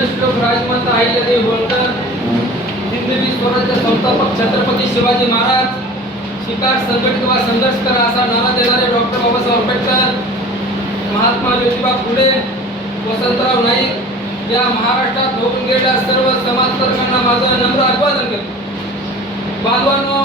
पुण्यश्लोक राजमाता अहिल्यादेवी होळकर, हिंदवी स्वराज्य संस्थापक छत्रपती शिवाजी महाराज, शिकार संघटित व संघर्ष करा असा नारा देणारे डॉक्टर बाबासाहेब आंबेडकर, महात्मा ज्योतिबा फुले, वसंतराव नाईक या महाराष्ट्रात होऊन गेलेल्या सर्व समाजकर्त्यांना माझं नम्र अभिवादन करतो. बांधवांनो,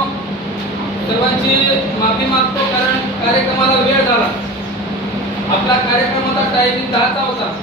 सर्वांची माफी मागतो कारण कार्यक्रमाला वेळ झाला. आपला कार्यक्रमाचा टायमिंग 10चा होता,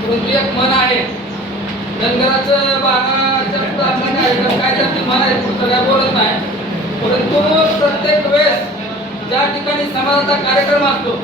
परंतु एक मन आहे धनगराचं 12च्या पुढे आपला कार्यक्रम काय त्यातील मन आहे पुढचं काय बोलत नाही. परंतु प्रत्येक वेळेस ज्या ठिकाणी समाजाचा कार्यक्रम असतो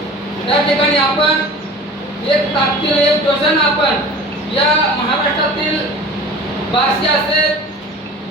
त्या ठिकाणी आपण एक ताकदीने एक जोशाने आपण या महाराष्ट्रातील बार्शी असेल,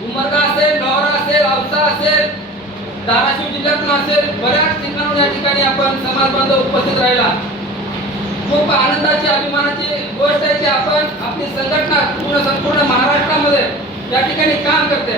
उमरगा असेल, लोहारा असेल, औसा असेल, धाराशिव जिल्ह्यातून असेल, बऱ्याच ठिकाणून या ठिकाणी आपण समाज बांधव उपस्थित राहिला. खूप आनंदाची अभिमानाची गोष्ट आहे की आपण आपली संघटना संपूर्ण महाराष्ट्रामध्ये या ठिकाणी काम करते.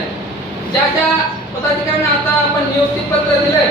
ज्या ज्या पदाधिकाऱ्यांना आता आपण नियुक्ती पत्र दिले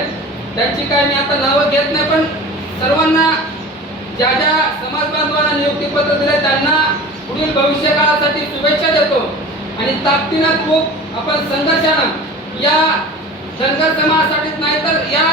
त्यांची काय मी आता नावं घेत नाही, पण सर्वांना ज्या ज्या समाज बांधवांना नियुक्ती पत्र दिले त्यांना पुढील भविष्य काळासाठी शुभेच्छा देतो. आणि ताकदीनं खूप आपण संघर्षानं या धनगर समाजासाठीच नाही तर या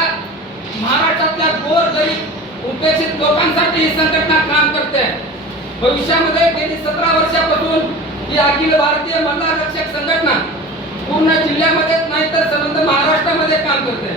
महाराष्ट्रातल्या गोरगरीब उपेक्षित लोकांसाठी ही संघटना काम करते. भविष्यामध्ये गेली 17 वर्षापासून ही अखिल भारतीय महिला रक्षक संघटना पूर्ण जिल्ह्यामध्येच नाही तर संबंध महाराष्ट्रामध्ये काम करते.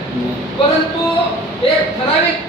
परंतु एक ठराविक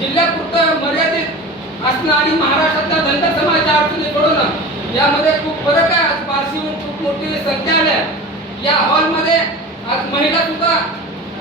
जिल्ह्यापुरतं मर्यादित असणं आणि महाराष्ट्रातल्या धनगर समाजाच्या अडचणी सोडवणं यामध्ये खूप फरक आहे. आज बार्शीहून खूप मोठी संख्या आल्या या हॉलमध्ये. आज महिला सुद्धा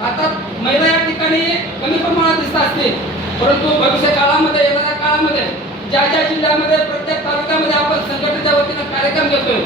आता महिला या ठिकाणी कमी प्रमाणात दिसत असतील, परंतु भविष्य काळामध्ये येणाऱ्या काळामध्ये ज्या ज्या जिल्ह्यामध्ये प्रत्येक तालुक्यामध्ये आपण संघटनेच्या वतीनं कार्यक्रम घेतोय.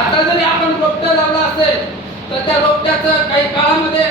आता जरी आपण रोपटं लावला असेल तर त्या रोपट्याचं काही काळामध्ये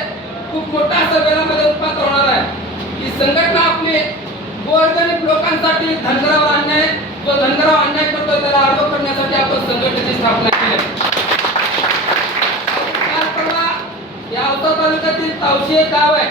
खूप मोठा असं वेळामध्ये उत्पादन होणार आहे. ही संघटना आपली गोरगरीब लोकांसाठी धनगरावर अन्याय जो धनगरावर अन्याय करतो त्याला आडवं करण्यासाठी आपण संघटनेची स्थापना केली. या औसा तालुक्यातील तावशी एक गाव आहे.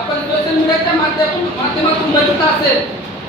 आपण सोशल मीडियाच्या माध्यमातून बघितलं असेल.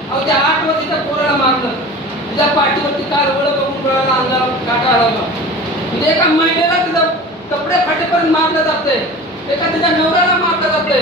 अहो त्या 8 वर्षाच्या पोराला मारलं, तिच्या पाठीवरती काल ओळ बघून डोळ्याला अंगावर काटा आला. म्हणजे एका महिलेला तिचं कपडे फाटेपर्यंत मारलं जाते, एका तिच्या नवऱ्याला मारलं जाते.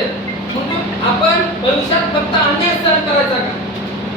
म्हणजे आपण भविष्यात फक्त अन्याय सहन करायचा का?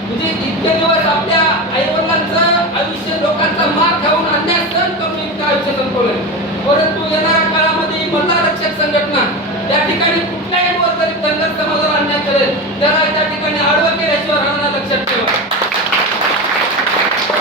म्हणजे इतके दिवस आपल्या आईवडिलांचं आयुष्य लोकांचा मार खाऊन अन्याय सहन करून इतकं आयुष्य संपवलंय. परंतु येणाऱ्या काळामध्ये महिला रक्षक संघटना त्या ठिकाणी कुठल्याही गोरगरीब धनगर समाजाला अन्याय करेल त्याला त्या ठिकाणी आडवं केल्याशिवाय राहणार लक्षात ठेवा.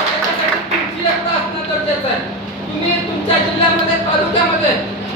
त्याच्यासाठी तुमची एकता असणं गरजेचं आहे. तुम्ही तुमच्या जिल्ह्यामध्ये तालुक्यामध्ये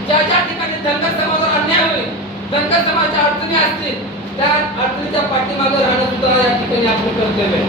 ज्या ज्या ठिकाणी धनगर समाजाला अन्याय होईल, धनगर समाजाच्या अडचणी असतील त्या अडचणीच्या पाठीमागे राहणं सुद्धा या ठिकाणी आपलं कर्तव्य आहे.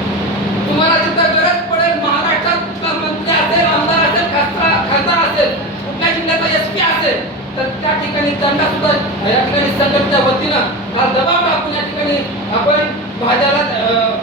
तुम्हाला जिथं गरज पडेल महाराष्ट्रात मंत्री असेल, आमदार असेल, खासदार असेल, कुठल्या जिल्ह्याचा SP असेल तर त्या ठिकाणी त्यांना सुद्धा या ठिकाणी संघटनेच्या वतीनं हा दबाव टाकून या ठिकाणी आपण भाज्याला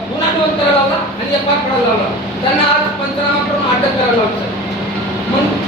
गुन्हा नोंद करायला लावला आणि FIR करायला लावला. त्यांना आज पंचनामा करून अटक करायला लावलं.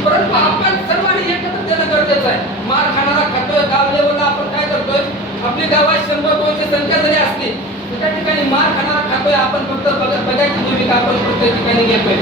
परंतु आपण सर्वांनी एकत्र देणं गरजेचं आहे. मार खाणारा खातोय, गाव लेवलला आपण काय करतोय, आपली गावात 100-200 संख्या जरी असली तर त्या ठिकाणी मार खाणारा खातोय आपण फक्त बघायची भूमिका आपण प्रत्येक ठिकाणी घेतोय.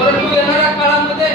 परंतु येणाऱ्या काळामध्ये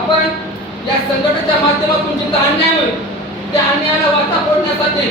आपण या संघटनेच्या माध्यमातून जिथं अन्याय होईल त्या अन्यायाला वाचा फोडण्यासाठी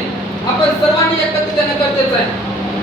आपण सर्वांनी एकत्र देणं गरजेचं आहे.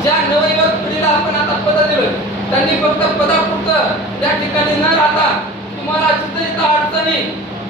ज्या नवयुवक पिढीला आपण आता पद दिलं त्यांनी फक्त पदापुरतं त्या ठिकाणी न राहता तुम्हाला जिथं अडचणी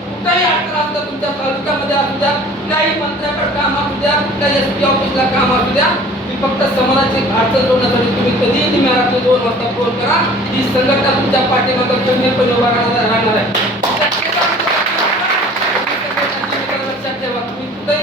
कुठल्याही अडचण असतं तुमच्या तालुक्यामध्ये असू द्या, कुठल्याही मंत्र्याकडे काम असू द्या, कुठल्या SP ऑफिसला काम असू द्या, ती फक्त समाजाची अडचण सोडण्यासाठी तुम्ही कधीही तुम्ही रात्री 2 वाजता फोन करा. ही संघटना तुमच्या पाठीमागे खंबीरपणे उभा राहणार आहे.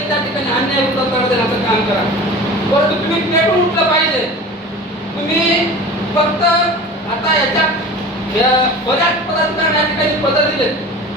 त्या ठिकाणी अन्याय उत्तर देण्याचं काम करा. परंतु तुम्ही पेटून उठलं पाहिजे. तुम्ही फक्त आता याच्यात बऱ्याच पदाधिकाऱ्यांना या ठिकाणी पद दिले.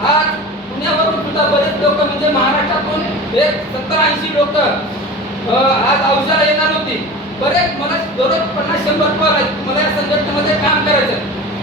आज पुण्यावरून सुद्धा बरेच लोक म्हणजे महाराष्ट्रातून एक 70-80 लोक आज औषधाला येणार होती. बरेच मला दररोज 50-100 कॉल आहेत मला या संघटनेमध्ये काम करायचं.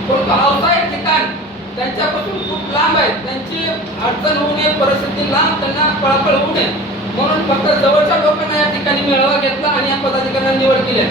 परंतु औषध एक ठिकाण त्यांच्यापासून खूप लांब आहे. त्यांची अडचण होऊ नये, परिस्थिती लांब, त्यांना पळापळ होऊ नये म्हणून फक्त जवळच्या लोकांना या ठिकाणी मेळावा घेतला आणि या पदाधिकाऱ्यांना निवड केली.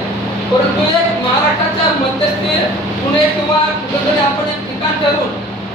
परंतु एक महाराष्ट्राच्या मध्यस्थी पुणे किंवा कुठेतरी आपण एक ठिकाण ठरवून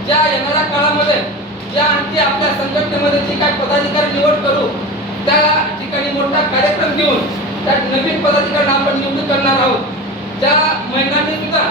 ज्या येणाऱ्या काळामध्ये ज्या आणखी आपल्या संघटनेमध्ये जे काही पदाधिकारी निवड करू त्या ठिकाणी मोठा कार्यक्रम घेऊन त्या नवीन पदाधिकाऱ्यांना आपण नियुक्त करणार आहोत. ज्या महिलांनी सुद्धा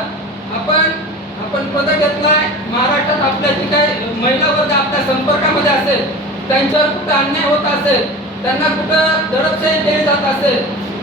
आपण पद घेतलाय महाराष्ट्रात आपल्या जी काही महिला वर्ग आपल्या संपर्कामध्ये असेल त्यांच्यावर कुठं अन्याय होत असेल त्यांना कुठं दडपशाही केली जात असेल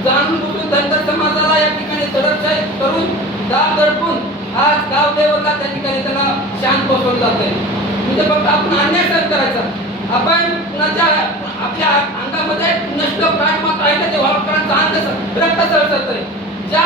जाणून बुजून धनगर समाजाला या ठिकाणी दडपशाही करून दाब दडपून आज गाव लेवलला त्या ठिकाणी त्याला शांत बसवलं जात आहे. म्हणजे फक्त आपण अन्याय सहन करायचा आपण कुणाच्या आपल्या अंगामध्ये नष्ट प्राणमत राहिलं ते होळकरांचं अंग रक्त सळसळत आहे. ज्या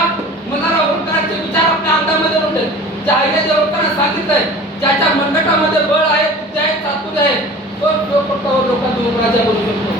मनाला होळकरांचे विचार आपल्या अंगामध्ये होते ज्या आईने होळकरांना सांगितलंय ज्याच्या मनगटामध्ये बळ आहे बुद्धी आहे चातुर्य आहे तो फक्त लोकांचा उपराजा बनू शकतो.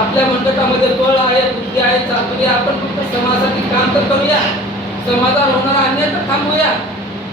आपल्या मनगटामध्ये बळ आहे बुद्धी आहे चातुर्य आपण फक्त समाजासाठी काम तर करूया समाजावर होणारा अन्याय तर थांबवूया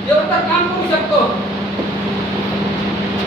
एवढं तर काम करू शकतो.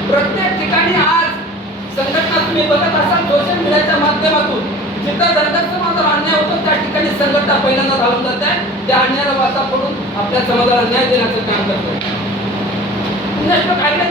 प्रत्येक ठिकाणी आज संघटना तुम्ही बघत असाल सोशल मीडियाच्या माध्यमातून जिथं धनगर समाजाला अन्याय होतो त्या ठिकाणी संघटना पहिल्यांदा धावून जात आहे त्या अन्यायाला वाचा पडून आपल्या समाजाला न्याय देण्याचं काम करत आहे.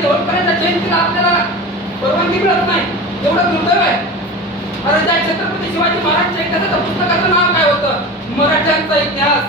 होळकरांच्या जयंतीला आपल्याला परवानगी मिळत नाही एवढं दुर्दैव आहे. अरे त्या छत्रपती शिवाजी महाराजांच्या इतिहासाच्या पुस्तकाचं नाव काय होतं मराठ्यांचा इतिहास.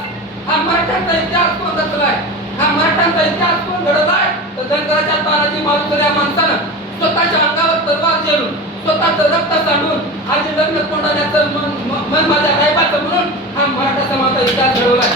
हा मराठ्यांचा इतिहास कोण रचलाय हा मराठ्यांचा इतिहास कोण घडवलाय तर धनगराच्या तानाजी मालुसरे या माणसानं स्वतःच्या अंगावर तलवार झेलून स्वतःचं रक्त सांडून आज लग्न तोंडाण्याचं मन माझ्या रायबाचं म्हणून हा मराठा समाजाचा इतिहास घडवलाय.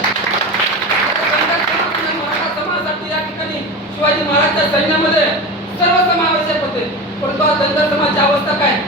मराठा समाजासाठी या ठिकाणी शिवाजी महाराजांच्या सैन्यामध्ये सर्व समावेशक होते परंतु आज धनगर समाजाची अवस्था काय.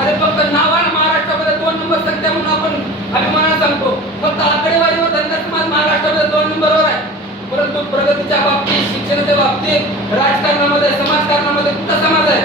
अरे फक्त नावाला महाराष्ट्रामध्ये 2 नंबर संख्या म्हणून आपण अभिमानाने सांगतो फक्त आकडेवारीवर धनगर समाज महाराष्ट्रामध्ये 2 नंबरवर आहे परंतु प्रगतीच्या बाबतीत शिक्षणाच्या बाबतीत राजकारणामध्ये समाजकारणामध्ये कुठं समाज आहे.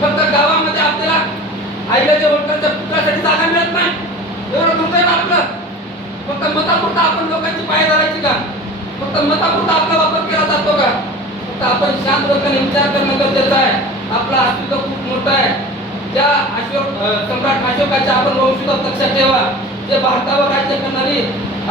फक्त गावामध्ये आपल्याला आईला होळकरांच्या पुतळ्यासाठी जागा मिळत नाही एवढं दुर्दैव आपलं. फक्त मतापुरता आपण लोकांची पाय धरायची का फक्त मतापुरता आपला वापर केला जातो का फक्त आपण शांत डोक्याने विचार करणं गरजेचं आहे. आपलं अस्तित्व खूप मोठं आहे. ज्या सम्राट अशोकाच्या आपण वंशज लक्षात ठेवा जे भारतावर राज्य करणारी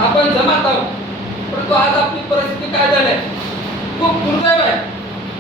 आपण जमात आहोत परंतु आज आपली परिस्थिती काय झाली खूप दुर्दैव आहे.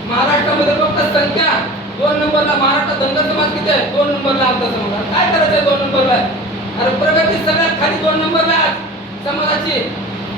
महाराष्ट्रामध्ये फक्त संख्या 2 नंबरला महाराष्ट्रात धनगर समाज किती आहे 2 नंबरला आमचा समाज काय करायचं 2 नंबरला अरे प्रगती सगळ्यात खाली 2 नंबरला आज समाजाची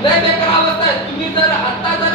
लय बेकार अवस्था आहे. तुम्ही जर आता जर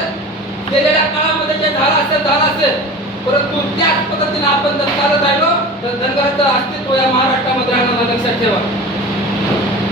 गेलेल्या काळामध्ये जे झालं असेल परंतु त्याच पद्धतीने आपण जर चालत राहिलो तर धनगराचं अस्तित्व या महाराष्ट्रामध्ये राहणार लक्षात ठेवा.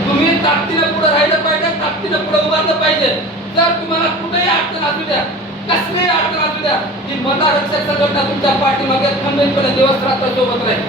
तुम्ही ताकदीने पुढे राहिलं पाहिजे ताकदीने पुढे उभारलं पाहिजे. जर तुम्हाला कुठेही अडचण असू द्या कसलीही अडचण असू द्या ती मता रक्षक संघटना तुमच्या पाठीमागे खंबीरपणे दिवस रात्र सोबत राहील.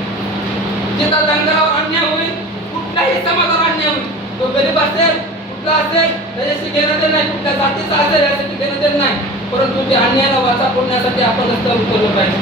जिथं धनगरावर अन्याय होईल कुठल्याही समाजावर अन्याय होईल तो गरीब असेल कुठला असेल त्याच्याशी घेणं देणं नाही कुठल्या जातीचा असेल यासाठी घेणं देणं नाही परंतु ते अन्यायाला वाचा फोडण्यासाठी आपण रस्त्यावर उतरलं पाहिजे.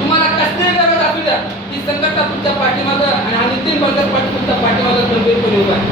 तुम्हाला कसलीही गरज असू द्या ती संघटना तुमच्या पाठीमागं आणि हा नितीन बंडर पाटील तुमच्या पाठीमागं खंबीरपणे उभा आहे.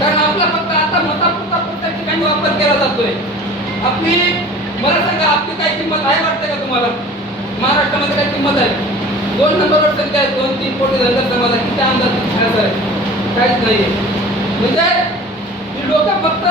कारण आपला फक्त आता मतापुरता प्रत्येक ठिकाणी वापर केला जातोय. आपली मला सांगा आपली काही किंमत आहे वाटते का तुम्हाला महाराष्ट्रामध्ये काही किंमत आहे 2 नंबरवर संख्या आहे 2-3 कोटी धनगर समाज आहे किती आमदार खासदार आहे काहीच नाहीये. म्हणजे ही लोक फक्त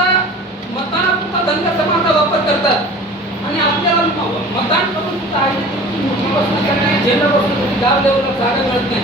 मतापुरता धनगर समाजाचा वापर करतात आणि आपल्याला मतदान करून झेंडा बसून गाव लेवलला जागा मिळत नाही.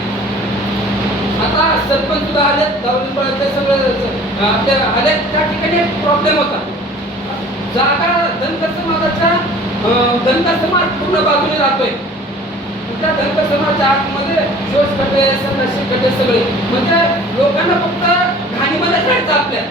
आता सरपंच सुद्धा आले दौलत सगळं आपल्या आले त्या ठिकाणी प्रॉब्लेम होता जागा धनगर समाजाच्या धनगर समाज पूर्ण बाजूने राहतोय त्या धनगर समाजाच्या आतमध्ये शोष खड्डे संघर्ष खड्डे सगळे म्हणजे लोकांना फक्त घाणीमध्येच राहायचं आपल्या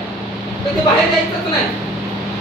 कधी बाहेर जायचंच नाही.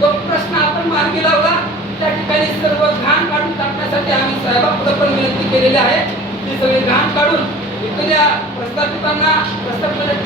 तो प्रश्न आपण मार्गी लावला त्या ठिकाणी सर्व घाण काढून टाकण्यासाठी आम्ही साहेबांकडे पण विनंती केलेली आहे ती सगळी घाण काढून इथल्या प्रस्थापितांना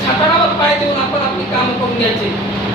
छाताडावर पाय देऊन आपण आपली कामं करून घ्यायची.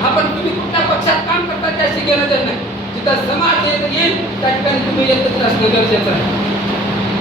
आपण तुम्ही कुठल्या पक्षात काम करता त्याशी घेणं देणं नाही. जिथं समाज येईल त्या ठिकाणी तुम्ही एकत्र असणं गरजेचं आहे.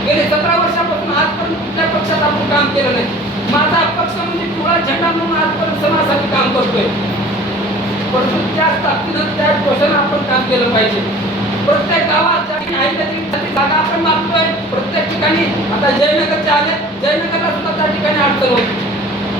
गेले 17 वर्षापासून आजपर्यंत कुठल्या पक्षात आपण काम केलं नाही. माझा पक्ष म्हणजे पिवळा झेंडा म्हणून आजपर्यंत समाजासाठी काम करतोय परंतु त्याच ताकदीनं त्या घोषणा आपण काम केलं पाहिजे. प्रत्येक गावात जागा आपण मागतोय प्रत्येक ठिकाणी. आता जयनगरचे आले जयनगरला सुद्धा त्या ठिकाणी अडचण होती.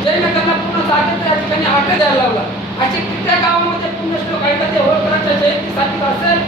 जयनगरला पूर्ण जागेचा या ठिकाणी आठ द्यायला लावला. असे कित्येक गावामध्ये पुण्यश्लोक होळकरांच्या जयंतीसाठी असेल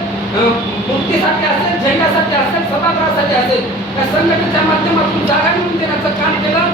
मूर्तीसाठी असेल झेंड्यासाठी असेल सभागृहासाठी असेल त्या संघटनेच्या माध्यमातून जागा मिळवून देण्याचं काम केलं,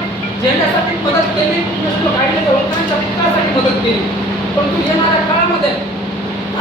झेंड्यासाठी मदत केली, काढलेल्या लोकांच्या पिकासाठी मदत केली. परंतु येणाऱ्या काळामध्ये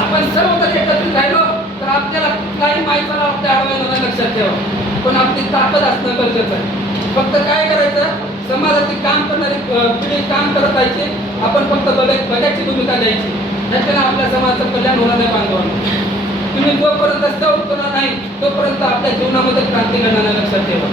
आपण सर्व जर एकत्रित राहिलो तर आपल्याला कुठलाही माहिती आपल्या आडव्या लक्षात ठेवा. पण आपली ताकद असणं गरजेचं आहे. फक्त काय करायचं, समाजाचे काम करणारी पिढी काम करत राहायची, आपण फक्त बघायची भूमिका द्यायची. त्याच्यानं आपल्या समाजाचं कल्याण होणार नाही बांधवांना. तुम्ही जोपर्यंत रस्त्यावर उतरणार नाही तोपर्यंत आपल्या जीवनामध्ये क्रांती घडणार नाही, लक्षात ठेवा.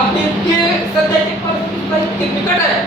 आपली इतकी सध्याची परिस्थिती इतकी बिकट आहे,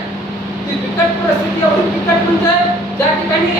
ती बिकट परिस्थिती एवढी बिकट म्हणजे ज्या ठिकाणी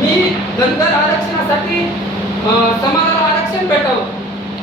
मी धनगर आरक्षणासाठी समाजाला आरक्षण भेटावं,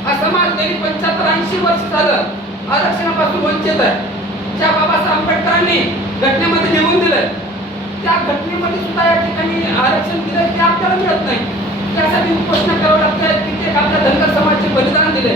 हा समाज गेली 75-80 वर्ष झालं आरक्षणापासून वंचित आहे. ज्या बाबासाहेब आंबेडकरांनी घटनेमध्ये लिहून दिलंय त्या घटनेमध्ये सुद्धा या ठिकाणी आरक्षण दिलंय ते आपल्याला मिळत नाही. त्यासाठी उपोषण करावं लागतं. कित्येक आपल्या धनगर समाजाचे बलिदान दिले.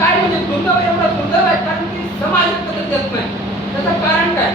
काय म्हणजे दुर्दैव, एवढं दुर्दैव आहे कारण की समाज एकत्र देत नाही. त्याचं कारण काय?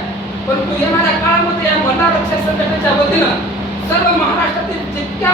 परंतु येणाऱ्या काळामध्ये या मल्हार रक्षक संघटनेच्या वतीनं सर्व महाराष्ट्रातील जितक्या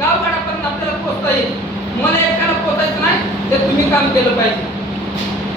गावगाड्यापर्यंत आपल्याला पोहोचता येईल, मला एकाला पोहोचायचं नाही, ते तुम्ही काम केलं पाहिजे.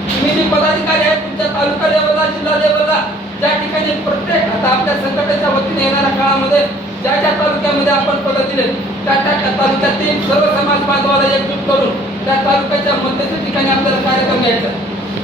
तुम्ही जे पदाधिकारी आहेत तुमच्या तालुका लेवलला, जिल्हा लेवलला, ज्या ठिकाणी प्रत्येक आता आपल्या संघटनेच्या वतीने येणाऱ्या काळामध्ये ज्या ज्या तालुक्यामध्ये आपण पद दिले त्या तालुक्यातील सर्व समाज बांधवाला एकजूट करून त्या तालुक्याच्या मध्यस्थी ठिकाणी आपल्याला कार्यक्रम घ्यायचा.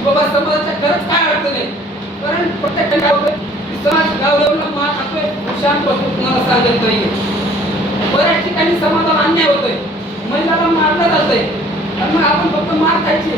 बाबा समाजाच्या खरंच काय अडचण आहे, कारण प्रत्येक समाज गाव लेवलला मार खातोय, शांत बसतो, कुणाला सांगत नाहीये. बऱ्याच ठिकाणी समाजाला अन्याय होतोय, महिलाला मारलं जातंय आणि मग आपण फक्त मार खायचे.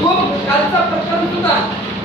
खूप कालचा प्रकरण सुद्धा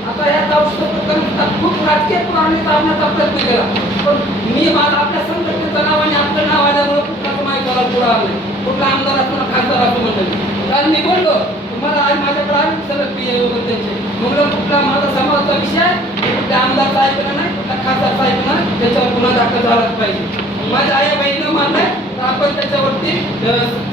आता या गावचं प्रकरण सुद्धा खूप राजकीय पुराणे आणण्याचा प्रयत्न केला, पण मी माझा आपल्या संघटनेचं नाव आणि आपलं नाव आल्यामुळे कुठलाच माहितीला पुढे आले, कुठला आमदार असतो ना खासदार असतो म्हणतो. कारण मी बोललो तुम्हाला आज माझ्याकडे आले सगळं पीए वगैरे त्यांचे, म्हणून कुठला माझा समाजाचा विषय कुठल्या आमदारचा ऐकला नाही, कुठल्या खासदारचा ऐकला नाही, त्याच्यावर गुन्हा दाखल झालाच पाहिजे. माझ्या आई बहिणीनं मानलंय तर आपण त्याच्यावरती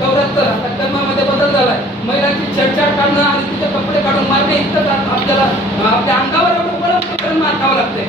74 आता कर्मामध्ये बदल झालाय. महिलांची छेडछाड काढणं आणि तिचे कपडे काढून मारणे इतकं आपल्याला आपल्या अंगावर एवढं कलम मार खावं लागतंय.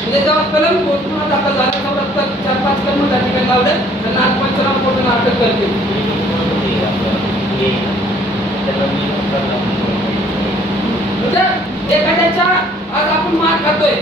म्हणजे जेव्हा कलम गुन्हा दाखल झाला 74 4-5 कलम त्या ठिकाणी लावले त्यांना आज 55 कोटी अटक करतील. म्हणजे एखाद्याच्या आज आपण मार खातोय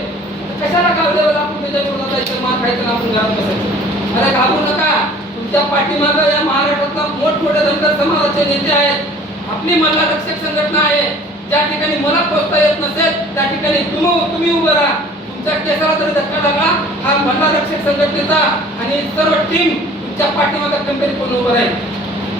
कशाला गाव लेवलला आपण त्याच्या विरोधात जायचं, मार खायचं, आपण घरात बसायचं. अरे घाबरू नका, तुमच्या पाठीमागं या महाराष्ट्रातला मोठमोठे धनगर समाजाचे नेते आहेत. आपली मल्हार रक्षक संघटना आहे. ज्या ठिकाणी मला पोहोचता येत नसेल त्या ठिकाणी तुम्ही उभं राहा. तुमच्या केसाला जरी धक्का लागला हा मल्हार रक्षक संघटनेचा आणि सर्व टीम तुमच्या पाठीमागं खंबीरपणे उभं राहील.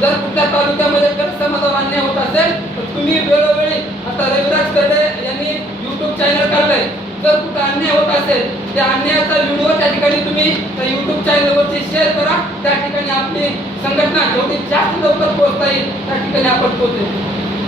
जर कुठल्या तालुक्यामध्ये जर समाजावर अन्याय होत असेल तर तुम्ही वेळोवेळी आता रविराज करडे यांनी YouTube चॅनल काढलंय. जर कुठं अन्याय होत असेल त्या अन्यायाचा व्हिडिओ त्या ठिकाणी तुम्ही त्या YouTube चॅनलवरती शेअर करा. त्या ठिकाणी आपली संघटना जेवढी जास्त लवकर पोहोचता येईल त्या ठिकाणी आपण पोहोचेल.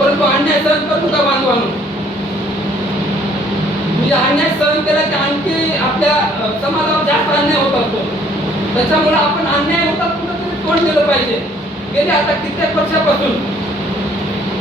परंतु अन्याय सहन करू नका बांधवांनो. म्हणजे अन्याय सहन केला की आणखी आपल्या समाजावर जास्त अन्याय होत असतो. त्याच्यामुळे आपण अन्याय होतात कुठेतरी तोंड दिलं पाहिजे. गेले आता कित्येक वर्षापासून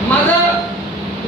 माझं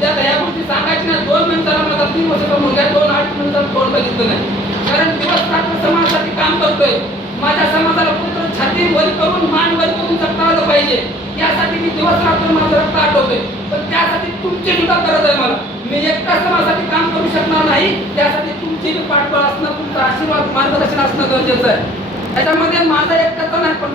ज्या या गोष्टी सांगायची नाही 2 मिनिटाला माझा 3 वर्षाचा मुलगा 2-8 मिनिटात तोंड बघितलं नाही. कारण दिवस रात्र समाजासाठी काम करतोय. माझ्या समाजाला कुठं छाती वर करून मान वर करून जगता आलं पाहिजे यासाठी मी दिवस रात्र माझं रक्त आटवतोय. पण त्यासाठी तुमची सुद्धा गरज आहे. मला मी एकटा समाजासाठी काम करू शकणार नाही. त्यासाठी तुमची पाठबळ असणं, तुमचा आशीर्वाद मार्गदर्शन असणं गरजेचं आहे. त्याच्यामध्ये माझा एकटाचा नाही पण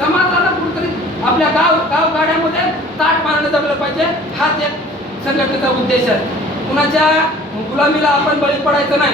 समाजाला कुठेतरी आपल्या गाड्यामध्ये ताट मारणे जगलं पाहिजे. हाच एक संघटनेचा उद्देश आहे. कुणाच्या गुलामीला आपण बळी पडायचं नाही.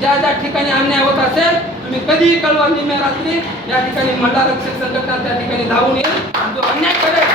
ज्या ज्या ठिकाणी अन्याय होत असेल तुम्ही कधीही कळवा, निम्या रात्री या ठिकाणी मल्हार रक्षक संघटना त्या ठिकाणी धावून येईल. जो अन्याय करेल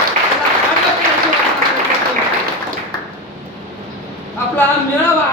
आपला मेळावा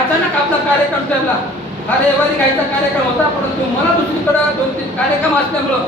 अचानक आपला कार्यक्रम ठरला. हा रविवारी घ्यायचा कार्यक्रम होता परंतु मला दुसरीकडे 2-3 कार्यक्रम असल्यामुळं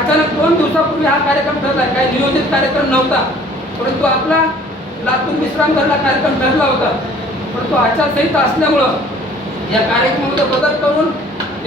अचानक 2 दिवसापूर्वी हा कार्यक्रम ठरला. काही नियोजित कार्यक्रम नव्हता परंतु आपला लातूर विश्रामगडला कार्यक्रम ठरला होता. परंतु आचारसंहिता असल्यामुळं या कार्यक्रमामध्ये बदल करून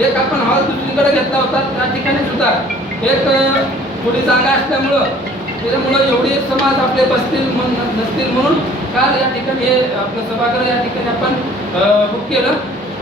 एक आपण हॉल दुसरीकडे घेतला होता. त्या ठिकाणी सुद्धा एक थोडी जागा असल्यामुळं त्याच्यामुळं एवढी समाज आपले बसतील नसतील म्हणून काल या ठिकाणी हे आपलं सभागृह या ठिकाणी आपण बुक केलं.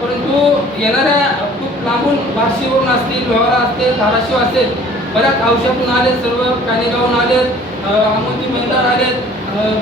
परंतु येणाऱ्या खूप लांबून बार्शीवरून असतील, लोहारा असतील, धाराशिव असेल, बऱ्याच औषधातून आले, सर्व कानेगावून आले, अमोलजी मंदार आलेत,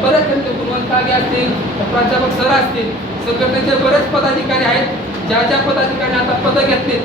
बरेच त्यांचे गुणवंत कागे असतील, प्राध्यापक सर असतील, संघटनेचे बरेच पदाधिकारी आहेत. ज्या ज्या पदाधिकाऱ्यांनी आता पदं घेतली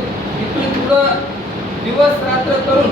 इथून पुढं दिवस रात्र करून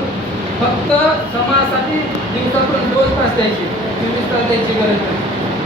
फक्त समाजासाठी दिवसातून 2 तास द्यायचे, 24 तास द्यायची गरज नाही.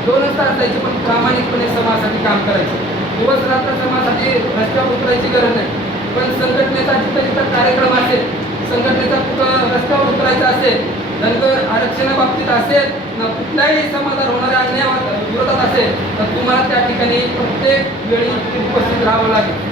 2च तास द्यायचे, पण प्रामाणिकपणे समाजासाठी काम करायचं. दिवस रात्र समाजासाठी रस्त्यावर उतरायची गरज नाही. पण संघटनेचा जिथं जिथं कार्यक्रम असेल, संघटनेचा कुठं रस्त्यावर उतरायचा असेल, धनगर आरक्षणाबाबतीत असेल ना कुठल्याही समाजात होणाऱ्या अन्याया विरोधात असेल तर तुम्हाला त्या ठिकाणी प्रत्येक वेळी उपस्थित राहावं लागेल.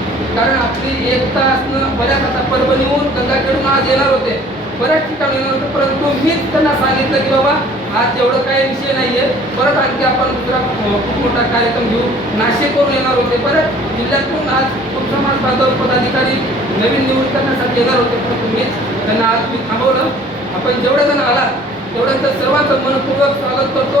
कारण आपली एकता असणं, बऱ्याच आता परभणीहून गंगाखेडून आज येणार होते, बऱ्याच ठिकाणी येणार होते, परंतु मीच त्यांना सांगितलं की बाबा आज एवढं काही विषय नाहीये, परत आणखी आपण दुसरा खूप मोठा कार्यक्रम घेऊ. नाशिकवरून येणार होते, बऱ्याच जिल्ह्यातून आज खूप समाज बांधव पदाधिकारी नवीन निवड करण्यासाठी येणार होते, परंतु मीच त्यांना आज मी थांबवलं. आपण जेवढे जण आला तेवढ्यांचं सर्वांचं मनपूर्वक स्वागत करतो.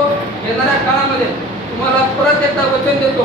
येणाऱ्या काळामध्ये तुम्हाला परत एकदा वचन देतो,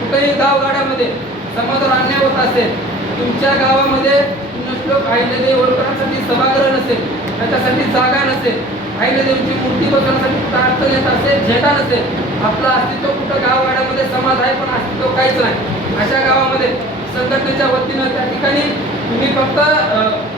कुठेही गावगाड्यामध्ये समाजावर अन्याय होत असेल, तुमच्या गावामध्ये पुण्यश्लोक अहिल्यादेवी होळकरांसाठी सभागृह नसेल, त्याच्यासाठी जागा नसेल, अहिल्यादेवीची मूर्ती बसवण्यासाठी कुठं अडचण येत असेल, झेंडा नसेल, आपलं अस्तित्व कुठं गावगाड्यामध्ये समाज आहे पण अस्तित्व काहीच नाही, अशा गावामध्ये संघटनेच्या वतीनं त्या ठिकाणी तुम्ही फक्त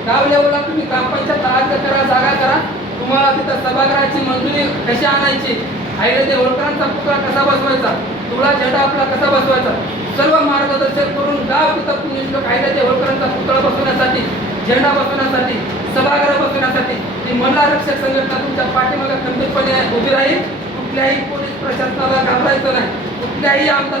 गाव लेवलला तुम्ही ग्रामपंचायत अर्ज करा, जागा करा, तुम्हाला तिथं सभागृहाची मंजुरी कशी आणायची, अहिल्यादेवी होळकरांचा पुतळा कसा बसवायचा, तुळा झेंडा आपला कसा बसवायचा, सर्व मार्गदर्शन करून गाव तिथं पुण्यश्लोक अहिल्यादेवी होळकरांचा पुतळा बसवण्यासाठी, झेंडा बसवण्यासाठी, सभागृह बसवण्यासाठी ही महिला रक्षक संघटना तुमच्या पाठीमागे खंबीरपणे उभी राहील. कुठल्याही पोलीस प्रशासनाला घाबरायचं नाही, कुठल्याही आमदार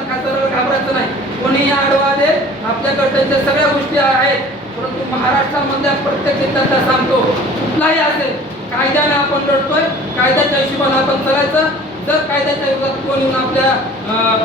खासदाराला घाबरायचं नाही. कोणीही आडवा दे, आपल्या गटाच्या सगळ्या गोष्टी आहेत, परंतु महाराष्ट्रामधल्या प्रत्येक जिल्ह्यातला सांगतो कुठलाही असेल कायद्याने आपण लढतोय, कायद्याच्या हिशोबाने आपण चालायचं. जर कायद्याच्या विरोधात कोण येऊन आपल्या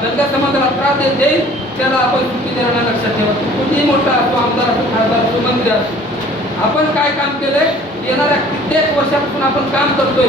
धनगर समाजाला त्रास देईल त्याला आपण चुकी देण्याला लक्षात ठेवा. कुठेही मोठा असतो, आमदार असतो, खासदार असतो, मंत्री असतो, आपण काय काम केलंय, येणाऱ्या कित्येक वर्षापासून आपण काम करतोय.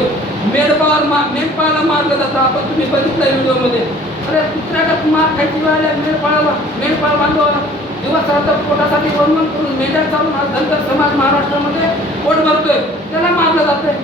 मेंढपाळाला मारलं जातं, आपण तुम्ही बघितलं व्हिडिओमध्ये. अरे कुत्र्याला मार खायची वेळ मेंढपाळ बांधवाला दिवस रात्र पोटासाठी वनवन करून मेंढ्या चालून आज धनगर समाज महाराष्ट्रामध्ये पोट भरतोय, त्याला मारलं जातंय.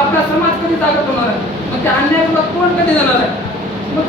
आपला समाज कधी जागत होणार आहे? मग त्या अन्याय कोण कधी जाणार आहे? मग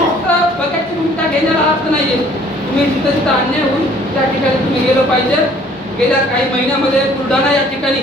फक्त बघायची भूमिका घेण्याला अर्थ नाहीये. तुम्ही जिथं जिथं अन्याय होईल त्या ठिकाणी तुम्ही गेलं पाहिजे. गेल्या काही महिन्यामध्ये बुलढाणा या ठिकाणी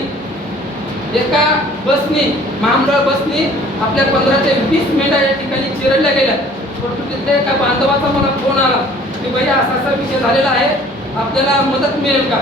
एका बसनी, महामंडळ बसनी आपल्या 15 ते 20 मेंढ्या या ठिकाणी चिरडल्या गेल्या. परंतु तिथे एका बांधवाचा मला फोन आला की भैया असा असा विषय झालेला आहे, आपल्याला मदत मिळेल का?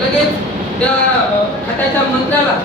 लगेच त्या खात्याच्या मंत्र्याला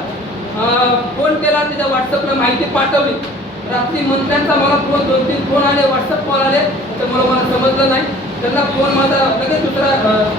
फोन केला, त्याच्या व्हॉट्सअपला माहिती पाठवली. रात्री मंत्र्यांचा मला फोन 2-3 फोन आले, व्हॉट्सअप कॉल आले, त्यामुळे मला समजलं नाही. त्यांना फोन माझा लगेच दुसरा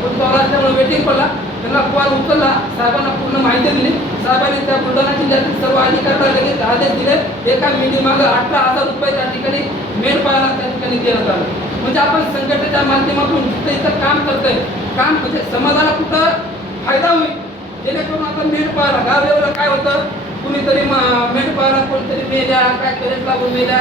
फोन कॉल असल्यामुळे वेटिंग पडला. त्यांना कॉल उचलला, साहेबांना पूर्ण माहिती दिली. साहेबांनी त्या बुलढाणा जिल्ह्यातील सर्व अधिकाऱ्यांना लगेच आदेश दिले. एका मेंढीमागं 18,000 रुपये त्या ठिकाणी मेंढपाळाला त्या ठिकाणी देण्यात आलं. म्हणजे आपण संघटनेच्या माध्यमातून जिथं इथं काम करतोय, काम म्हणजे समाजाला कुठं फायदा होईल जेणेकरून आपण मेंढपाळाला गाव लेवलला काय होतं, कुणीतरी मेंढपाळाला कोणतरी मेल्या, काय करंट लागून मेल्या,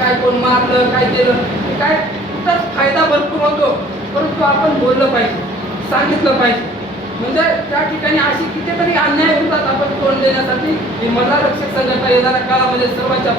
काय कोण मारलं, काय केलं, काय कुठंच फायदा भरपूर होतो. परंतु आपण बोललं पाहिजे, सांगितलं पाहिजे. म्हणजे त्या ठिकाणी अशी कितीतरी अन्याय होतात, आपण तोंड देण्यासाठी ही महिला रक्षक संघटना येणाऱ्या काळामध्ये सर्वांच्या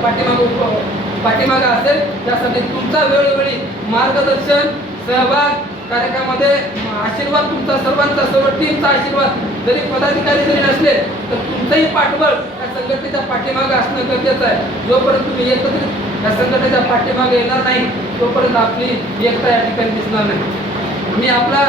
पाठीमागं असेल. त्यासाठी तुमचा वेळोवेळी मार्गदर्शन, सहभाग, कार्यक्रमामध्ये आशीर्वाद, तुमचा सर्वांचा, सर्व टीमचा आशीर्वाद, जरी पदाधिकारी जरी नसले तर तुमचंही पाठबळ त्या संघटनेच्या पाठीमागे असणं गरजेचं आहे. जोपर्यंत तुम्ही एकत्रित त्या संघटनेच्या पाठीमागे येणार नाही तोपर्यंत आपली एकता या ठिकाणी दिसणार नाही. मी आपला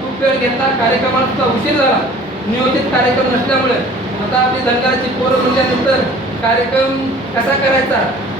खूप वेळ घेतला, कार्यक्रमाला सुद्धा उशीर झाला, नियोजित कार्यक्रम नसल्यामुळे. आता आपली धनगराची पोरं म्हणल्यानंतर कार्यक्रम कसा करायचा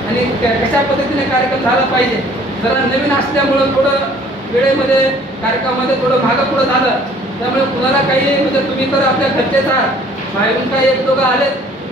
आणि कशा पद्धतीने कार्यक्रम झाला पाहिजे, जरा नवीन असल्यामुळं थोडं वेळेमध्ये कार्यक्रमामध्ये थोडं मागं पुढं झालं. त्यामुळे कुणाला काही म्हणजे तुम्ही तर आपल्या घरचेच आहात, बाहेरून काही 1-2 आलेत,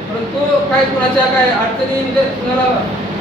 परंतु काय कुणाच्या काय अडचणी म्हणजे कुणाला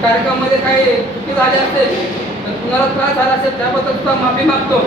कार्यक्रमामध्ये काही चुकी झाली असेल तर कुणाला त्रास झाला असेल त्याबद्दल सुद्धा माफी मागतो.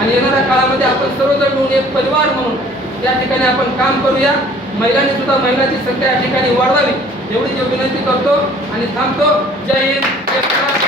आणि येणाऱ्या काळामध्ये आपण सर्वजण मिळून एक परिवार म्हणून त्या ठिकाणी आपण काम करूया. महिलांनी सुद्धा महिलांची संख्या या ठिकाणी वाढवावी एवढी विनंती करतो आणि थांबतो. जय हिंद, जय महाराष्ट्र.